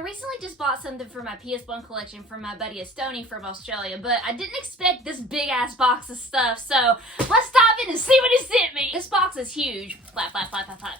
I recently just bought something for my PS1 collection from my buddy Estoni from Australia, but I didn't expect this big ass box of stuff, so let's dive in and see what he sent me. This box is huge. Flap, flap, flap, flap, flap.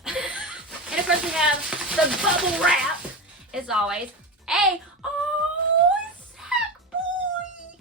And of course we have the bubble wrap, as always. Hey, oh, Sackboy!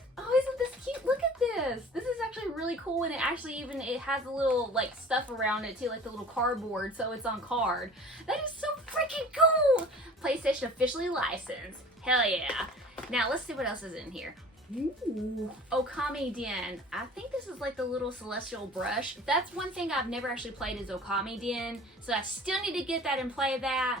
Oh, isn't this cute? Look at this. This is actually really cool, and it has a little like stuff around it too, like the little cardboard, so it's on card. That is so freaking cool. PlayStation officially licensed. Hell yeah. Now let's see what else is in here. Ooh, Okami Den. I think this is like the little celestial brush. That's one thing I've never actually played is Okami Den, so I still need to get that and play that.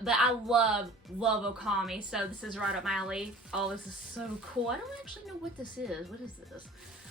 But I love Okami, so this is right up my alley. Oh, this is so cool. I don't actually know what this is. What is this?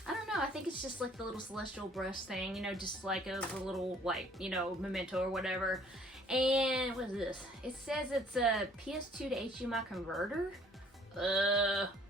I don't know. I think it's just like the little celestial brush thing, you know, just like a little, like, you know, memento or whatever. And what is this? It says it's a PS2 to HDMI converter.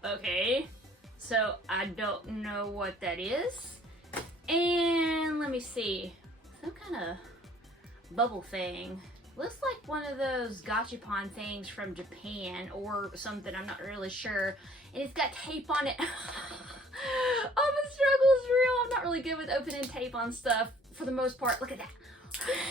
Okay. So I don't know what that is. And let me see. Some kind of bubble thing. Looks like one of those gachapon things from Japan or something, I'm not really sure. And it's got tape on it. Oh, the struggle is real. I'm not really good with opening tape on stuff for the most part. Look at that. Tape.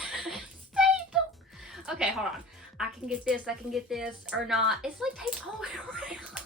Okay, hold on. I can get this, or not. It's like tape all the way around.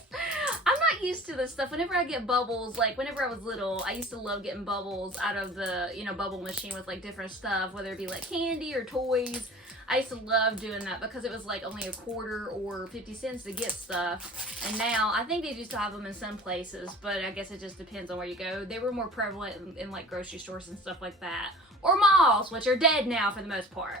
I'm not used to this stuff. Whenever I get bubbles, like whenever I was little, I used to love getting bubbles out of the, you know, bubble machine with like different stuff, whether it be like candy or toys. I used to love doing that because it was like only a quarter or 50 cents to get stuff. And now, I think they do still have them in some places, but I guess it just depends on where you go. They were more prevalent in like grocery stores and stuff like that. Or malls, which are dead now for the most part.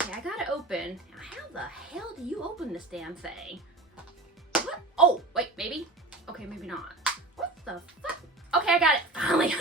Okay, I gotta open. Now, how the hell do you open this damn thing? What? Oh, wait, maybe? Okay, maybe not. What the fuck? Okay, I got it. Finally.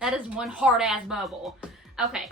That is one hard-ass bubble. Okay.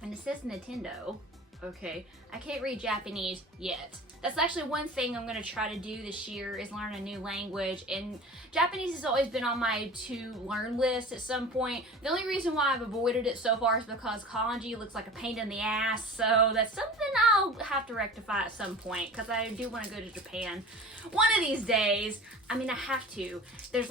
And it says Nintendo. Okay. I can't read Japanese yet. That's actually one thing I'm going to try to do this year is learn a new language. And Japanese has always been on my to-learn list at some point. The only reason why I've avoided it so far is because kanji looks like a pain in the ass. So that's something I'll have to rectify at some point because I do want to go to Japan. One of these days, I mean, I have to. There's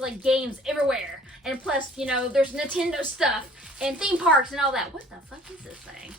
like games everywhere. And plus, you know, there's Nintendo stuff and theme parks and all that. What the fuck is this thing?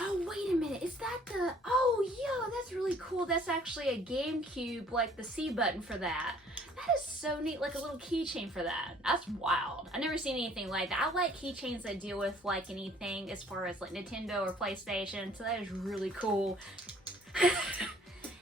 Oh, wait a minute. Is that the... Oh, yo, that's really cool. That's actually a GameCube, like the C button for that. That is so neat, like a little keychain for that. That's wild. I've never seen anything like that. I like keychains that deal with like anything as far as like Nintendo or PlayStation, so that is really cool.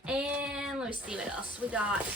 And let me see what else. We got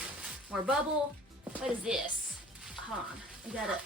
more bubble. What is this? Hold on. We got a...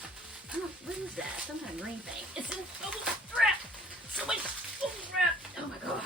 Oh, what is that? Some kind of green thing. It's in bubble wrap. So much bubble wrap. Oh my god.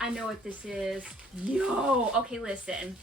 I know what this is. Yo! Okay, listen.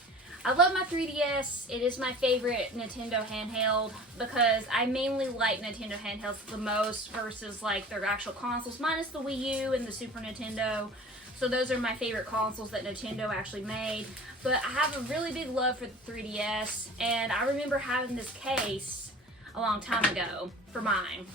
I love my 3DS. It is my favorite Nintendo handheld because I mainly like Nintendo handhelds the most versus like their actual consoles, minus the Wii U and the Super Nintendo. So those are my favorite consoles that Nintendo actually made. But I have a really big love for the 3DS, and I remember having this case a long time ago for mine.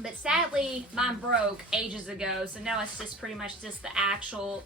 But sadly, mine broke ages ago, so now it's just pretty much just the actual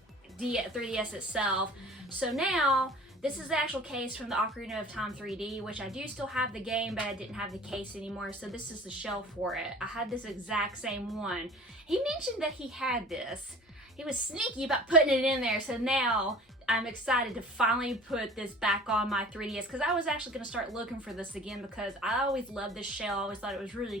3DS itself. So now, this is the actual case from the Ocarina of Time 3D, which I do still have the game, but I didn't have the case anymore, so this is the shell for it. I had this exact same one. He mentioned that he had this. He was sneaky about putting it in there, so now I'm excited to finally put this back on my 3DS because I was actually going to start looking for this again because I always loved this shell. I always thought it was really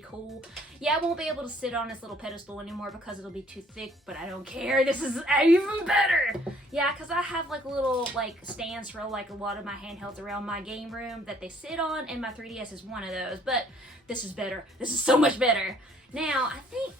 cool. Yeah, I won't be able to sit on this little pedestal anymore because it'll be too thick, but I don't care. This is even better. Yeah, because I have like little like stands for like a lot of my handhelds around my game room that they sit on, and my 3DS is one of those, but this is better. This is so much better. Now, I think,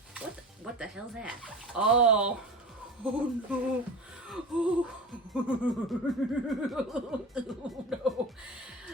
what the hell's that? Oh no. Oh no.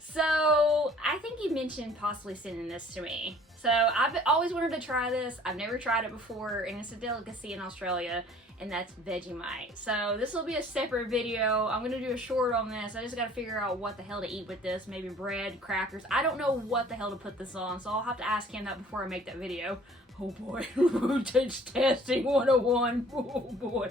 So I think he mentioned possibly sending this to me. So I've always wanted to try this. I've never tried it before, and it's a delicacy in Australia, and that's Vegemite. So this will be a separate video. I'm gonna do a short on this. I just gotta figure out what the hell to eat with this. Maybe bread, crackers. I don't know what the hell to put this on, so I'll have to ask him that before I make that video. Oh boy, voltage testing 101. Oh boy.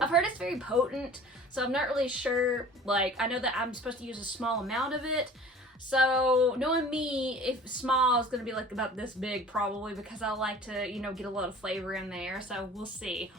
I've heard it's very potent, so I'm not really sure. Like, I know that I'm supposed to use a small amount of it. So, knowing me, if small is going to be like about this big probably, because I like to, you know, get a lot of flavor in there. So, we'll see.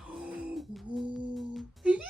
Yes,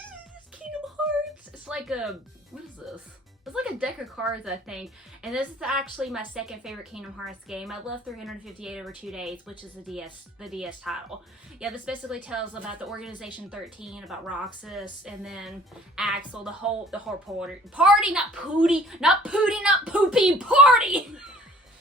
Kingdom Hearts. It's like a, what is this? It's like a deck of cards, I think. And this is actually my second favorite Kingdom Hearts game. I love 358 over 2 days, which is the DS title. Yeah, this basically tells about the Organization 13, about Roxas, and then Axel, the whole party, not poopy, not poopy, party!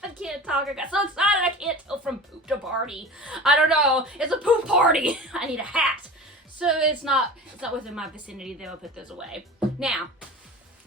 I can't talk, I got so excited I can't tell from poop to party. I don't know, it's a poop party. I need a hat. So it's not within my vicinity, though. I'll put those away. Now,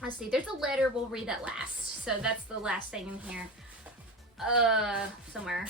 let's see, there's a letter, we'll read that last. So that's the last thing in here. Somewhere.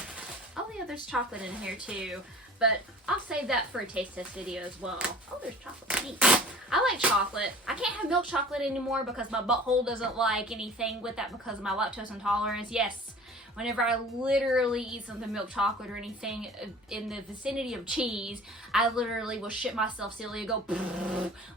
Oh yeah, there's chocolate in here too. But I'll save that for a taste test video as well. Oh, there's chocolate. Neat. I like chocolate. I can't have milk chocolate anymore because my butthole doesn't like anything with that because of my lactose intolerance. Yes, whenever I literally eat something milk chocolate or anything in the vicinity of cheese, I literally will shit myself silly and go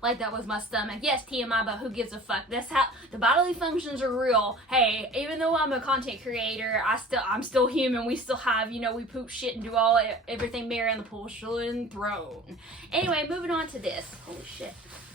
like that with my stomach. Yes, TMI, but who gives a fuck? That's how the bodily functions are real. Hey, even though I'm a content creator, I'm still human. We still have, you know, we poop shit and do everything Mary on the porcelain throne. Anyway, moving on to this. Holy shit.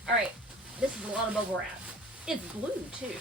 Alright, this is a lot of bubble wrap. It's blue too.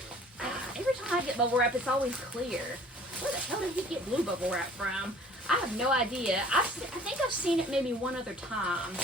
Every time I get bubble wrap, it's always clear. Where the hell did he get blue bubble wrap from? I have no idea. I think I've seen it maybe one other time,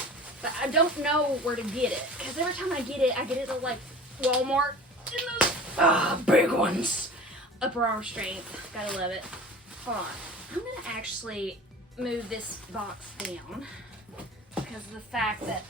but I don't know where to get it. Because every time I get it at like Walmart. In those big ones. Upper arm strength. Gotta love it. Hold on. I'm gonna actually move this box down because of the fact that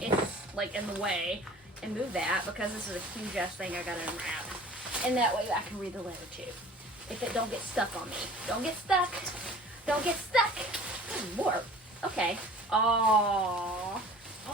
it's like in the way, and move that because this is a huge ass thing I gotta unwrap. And that way I can read the letter too. If it don't get stuck on me. Don't get stuck. Don't get stuck. Good Lord. Okay. Oh,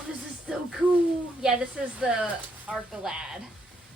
this is so cool. Yeah, this is the Arc the Lad.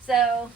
So,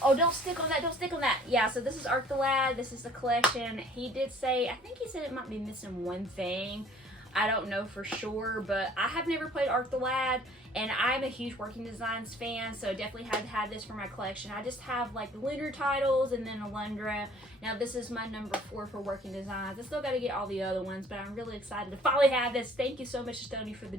don't stick on that. Don't stick on that. Yeah, so this is Arc the Lad. This is the collection. He did say, I think he said it might be missing one thing. I don't know for sure, but I have never played Arc the Lad, and I'm a huge Working Designs fan, so definitely had to have this for my collection. I just have like the Lunar titles and then Alundra. Now this is my number 4 for Working Designs. I still got to get all the other ones, but I'm really excited to finally have this. Thank you so much, Stony, for the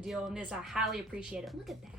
deal on this. I highly appreciate it. Look at that.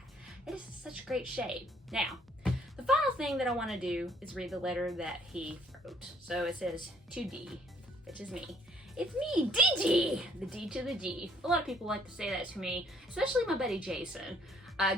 It is such great shape. Now, the final thing that I want to do is read the letter that he wrote. So it says, to D, which is me. It's me, DG! The D to the G. A lot of people like to say that to me, especially my buddy Jason.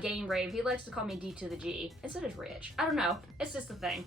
Game Rave, he likes to call me D to the G. And so does Rich. I don't know. It's just a thing.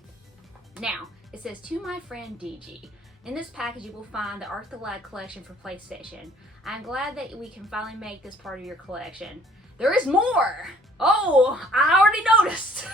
Now, it says, to my friend DG. In this package, you will find the Arc the Lad collection for PlayStation. I'm glad that we can finally make this part of your collection. There is more! Oh, I already noticed!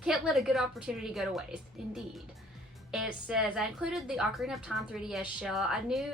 Can't let a good opportunity go to waste. Indeed. It says, I included the Ocarina of Time 3DS shell. I knew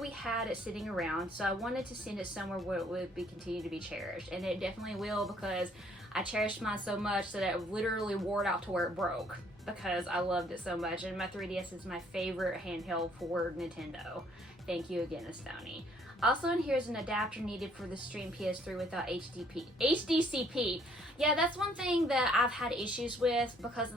we had it sitting around, so I wanted to send it somewhere where it would be continue to be cherished. And it definitely will, because I cherished mine so much that it literally wore it out to where it broke, because I loved it so much. And my 3DS is my favorite handheld for Nintendo. Thank you again, Estoni. Also in here is an adapter needed for the Stream PS3 without HDCP. Yeah, that's one thing that I've had issues with because of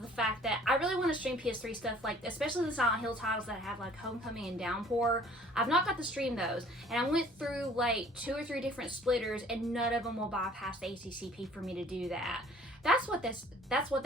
the fact that I really want to stream PS3 stuff, like especially the Silent Hill titles that have like Homecoming and Downpour. I've not got to stream those, and I went through like 2 or 3 different splitters, and none of them will bypass the HDCP for me to do that. That's what the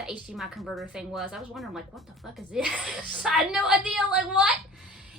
HDMI converter thing was. I was wondering, like, what the fuck is this? I had no idea, like, what?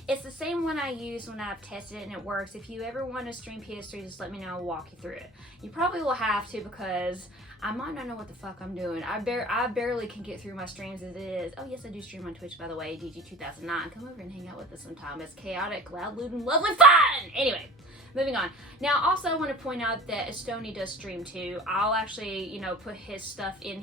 It's the same one I use when I've tested it and it works. If you ever want to stream PS3, just let me know. I'll walk you through it. You probably will have to because I might not know what the fuck I'm doing. I barely can get through my streams as it is. Oh, yes, I do stream on Twitch, by the way, DG2009. Come over and hang out with us sometime. It's chaotic, loud, lewd, and lovely fun! Anyway, moving on. Now, also, I want to point out that Estoni does stream too. I'll actually, put his stuff in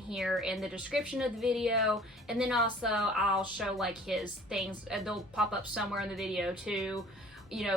here in the description of the video, and then also I'll show like his things. They'll pop up somewhere in the video too,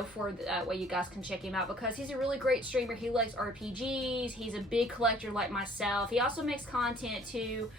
for that way you guys can check him out, because he's a really great streamer. He likes RPGs. He's a big collector like myself. He also makes content too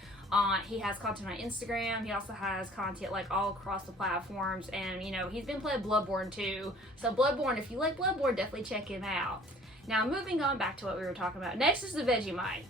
He has content on Instagram. He also has content like all across the platforms, and you know, he's been playing Bloodborne too. So Bloodborne, if you like Bloodborne, definitely check him out. Now moving on back to what we were talking about. Next is the Vegemite.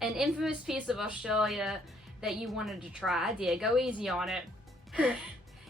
An infamous piece of Australia that you wanted to try. I did. Go easy on it.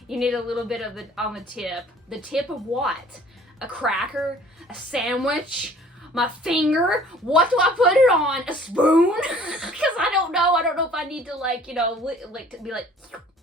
You need a little bit of on the tip. The tip of what? A cracker? A sandwich? My finger? What do I put it on? A spoon? Because I don't know. I don't know if I need to, like, you know, like to be like,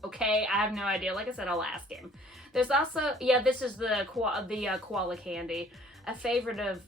okay, I have no idea. Like I said, I'll ask him. There's also, yeah, this is the koala candy. A favorite of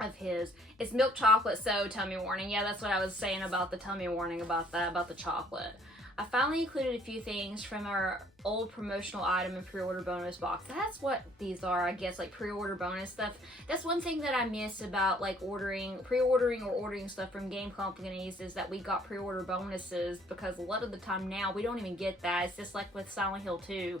his. It's milk chocolate, so tummy warning. Yeah, that's what I was saying about the tummy warning about that, about the chocolate. I finally included a few things from our old promotional item and pre-order bonus box. That's what these are, I guess, like pre-order bonus stuff. That's one thing that I miss about like pre-ordering or ordering stuff from game companies, is that we got pre-order bonuses, because a lot of the time now we don't even get that. It's just like with Silent Hill 2,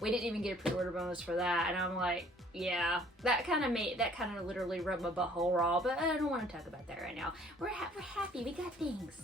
we didn't even get a pre-order bonus for that, and I'm like, yeah, that kind of literally rubbed my butthole raw, but I don't want to talk about that right now. We're happy, we got things.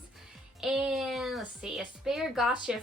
And let's see, a spare gacha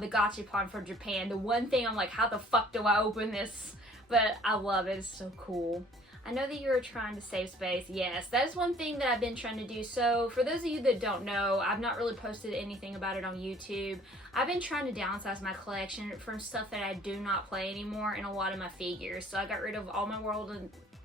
the gachapon from Japan. The one thing I'm like, how the fuck do I open this? But I love it, it's so cool. I know that you're trying to save space. Yes, that is one thing that I've been trying to do. So for those of you that don't know, I've not really posted anything about it on YouTube. I've been trying to downsize my collection from stuff that I do not play anymore, and a lot of my figures. So I got rid of all my World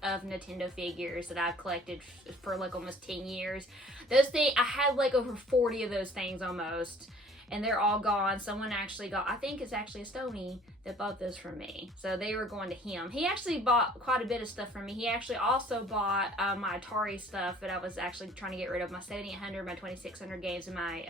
of Nintendo figures that I've collected for like almost 10 years. Those things, I had like over 40 of those things almost, and they're all gone. Someone actually got, I think it's actually a Stony that bought those from me. So they were going to him. He actually bought quite a bit of stuff from me. He actually also bought my Atari stuff that I was actually trying to get rid of, my 7800, my 2600 games, and my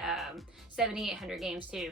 7800 games too.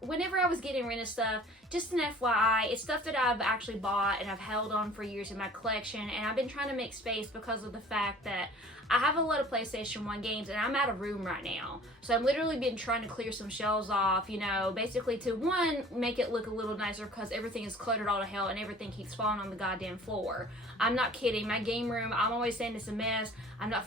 Whenever I was getting rid of stuff, just an FYI, it's stuff that I've actually bought and I've held on for years in my collection, and I've been trying to make space because of the fact that I have a lot of PlayStation 1 games and I'm out of room right now. So I've literally been trying to clear some shelves off, you know, basically to, one, make it look a little nicer, because everything is cluttered all to hell and everything keeps falling on the goddamn floor. I'm not kidding. My game room, I'm always saying it's a mess. I'm not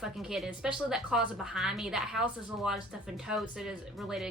fucking kidding. Especially that closet behind me. That house has a lot of stuff in totes that is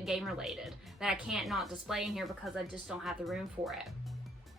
game related that I can't not display in here because I just don't have the room for it.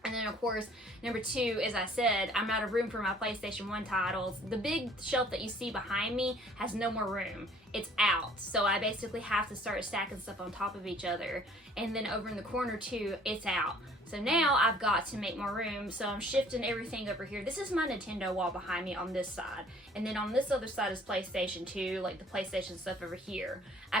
And then, of course, number two, as I said, I'm out of room for my PlayStation 1 titles. The big shelf that you see behind me has no more room. It's out. So I basically have to start stacking stuff on top of each other. And then over in the corner, too, it's out. So now I've got to make more room, so I'm shifting everything over here. This is my Nintendo wall behind me on this side. And then on this other side is PlayStation 2, like the PlayStation stuff over here. I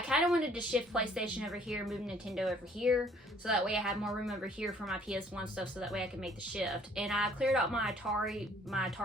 kind of wanted to shift PlayStation over here, move Nintendo over here, so that way I have more room over here for my PS1 stuff, so that way I can make the shift. And I cleared out my Atari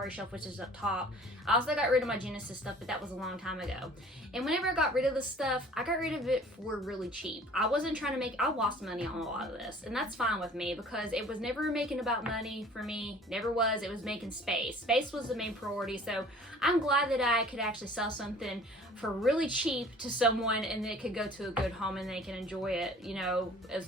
shelf, which is up top. I also got rid of my Genesis stuff, but that was a long time ago. And whenever I got rid of this stuff, I got rid of it for really cheap. I wasn't trying to I lost money on a lot of this, and that's fine with me, because it was never making about money for me. Never was. It was making space. Space was the main priority, so I'm glad that I could actually sell something for really cheap to someone, and it could go to a good home and they can enjoy it, you know, as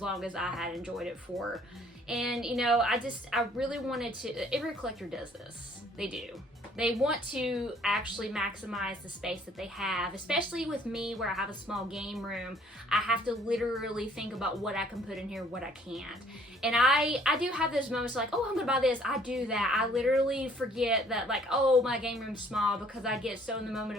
long as I had enjoyed it for. And, you know, I really wanted to, every collector does this. They do. They want to actually maximize the space that they have, especially with me where I have a small game room. I have to literally think about what I can put in here, what I can't. And I do have those moments like, oh, I'm gonna buy this. I do that. I literally forget that, like, oh, my game room's small, because I get so in the moment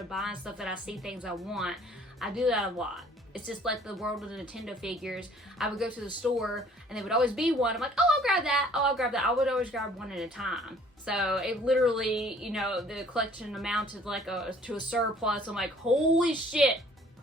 of buying stuff that I see things I want. I do that a lot. It's just like the world of the Nintendo figures. I would go to the store and there would always be one. I'm like, oh, I'll grab that. Oh, I'll grab that. I would always grab one at a time. So it literally, you know, the collection amounted like to a surplus. I'm like, holy shit,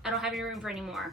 I don't have any room for any more.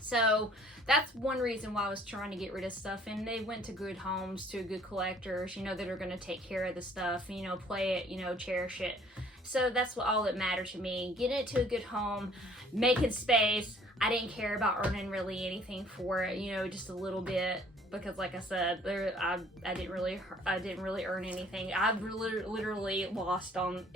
So that's one reason why I was trying to get rid of stuff. And they went to good homes, to good collectors, you know, that are going to take care of the stuff, you know, play it, you know, cherish it. So that's all that mattered to me. Getting it to a good home, making space. I didn't care about earning really anything for it, you know, just a little bit, because like I said, I didn't really earn anything. I've literally lost on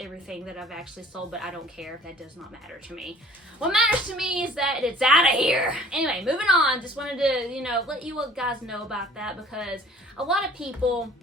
everything that I've actually sold, but I don't care. That does not matter to me. What matters to me is that it's out of here. Anyway, moving on. Just wanted to, you know, let you guys know about that, because a lot of people,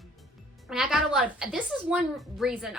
and I got a lot of, this is one reason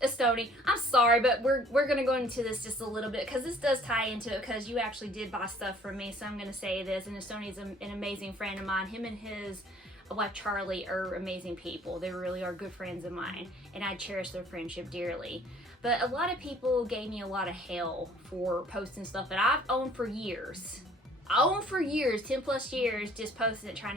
Estonia, I'm sorry, but we're gonna go into this just a little bit because this does tie into it because you actually did buy stuff from me, so I'm gonna say this. And Estonia's an amazing friend of mine. Him and his wife Charlie are amazing people. They really are good friends of mine, and I cherish their friendship dearly. But a lot of people gave me a lot of hell for posting stuff that I've owned for years. 10 plus years, just posting it, trying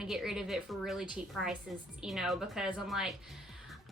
to get rid of it for really cheap prices, you know, because I'm like,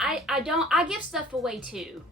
I give stuff away too.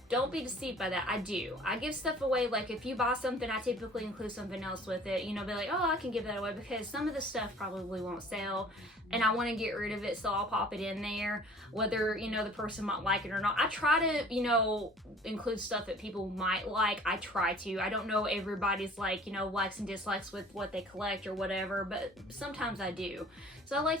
Don't be deceived by that. I do. I give stuff away. Like if you buy something, I typically include something else with it. You know, be like, oh, I can give that away because some of the stuff probably won't sell and I want to get rid of it, so I'll pop it in there, whether, you know, the person might like it or not. I try to, you know, include stuff that people might like. I try to. I don't know everybody's like, you know, likes and dislikes with what they collect or whatever, but sometimes I do. So I like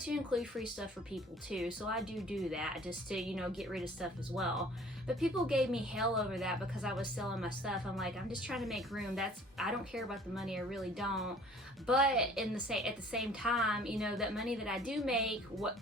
to include free stuff for people too. So I do that just to, you know, get rid of stuff as well. But people gave me hell over that because I was selling my stuff. I'm like, I'm just trying to make room. I don't care about the money. I really don't. But at the same time, you know, that money that I do make, what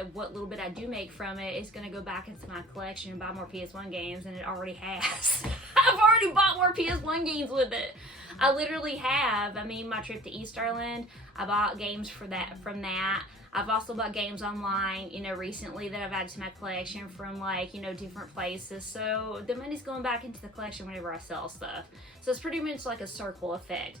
little bit I do make from it is going to go back into my collection and buy more PS1 games, and it already has. I've already bought more PS1 games with it. I literally have. I mean, my trip to East Ireland, I bought games from that. I've also bought games online, you know, recently that I've added to my collection from, like, you know, different places. So the money's going back into the collection whenever I sell stuff. So it's pretty much like a circle effect.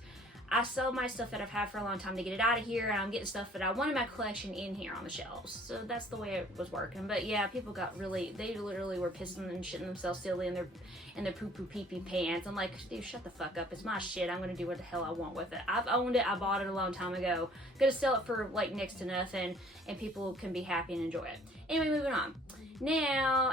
I sell my stuff that I've had for a long time to get it out of here, and I'm getting stuff that I want in my collection in here on the shelves. So that's the way it was working. But yeah, people got they literally were pissing and shitting themselves silly in their poo-poo pee-pee pants. I'm like, dude, shut the fuck up. It's my shit. I'm gonna do what the hell I want with it. I've owned it. I bought it a long time ago. Gonna sell it for like next to nothing, and people can be happy and enjoy it. Anyway, moving on. Now,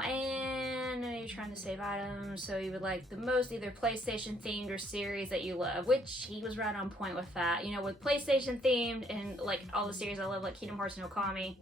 and you're trying to save items, so you would like the most either PlayStation themed or series that you love, which he was right on point with that. You know, with PlayStation themed and like all the series I love, like Kingdom Hearts and Okami.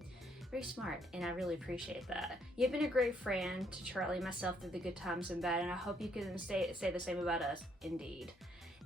Very smart, and I really appreciate that. You've been a great friend to Charlie and myself through the good times and bad, and I hope you can say the same about us, indeed.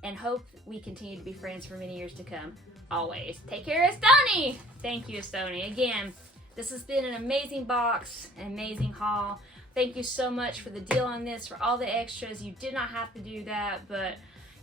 And hope we continue to be friends for many years to come. Always. Take care, Estonia! Thank you, Estonia. Again, this has been an amazing box, an amazing haul. Thank you so much for the deal on this, for all the extras. You did not have to do that, but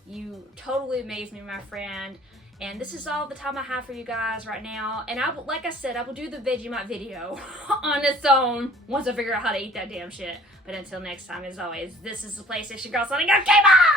you totally amazed me, my friend. And this is all the time I have for you guys right now. And like I said, I will do the Vegemite video on its own once I figure out how to eat that damn shit. But until next time, as always, this is the PlayStation Girl signing out. Game on!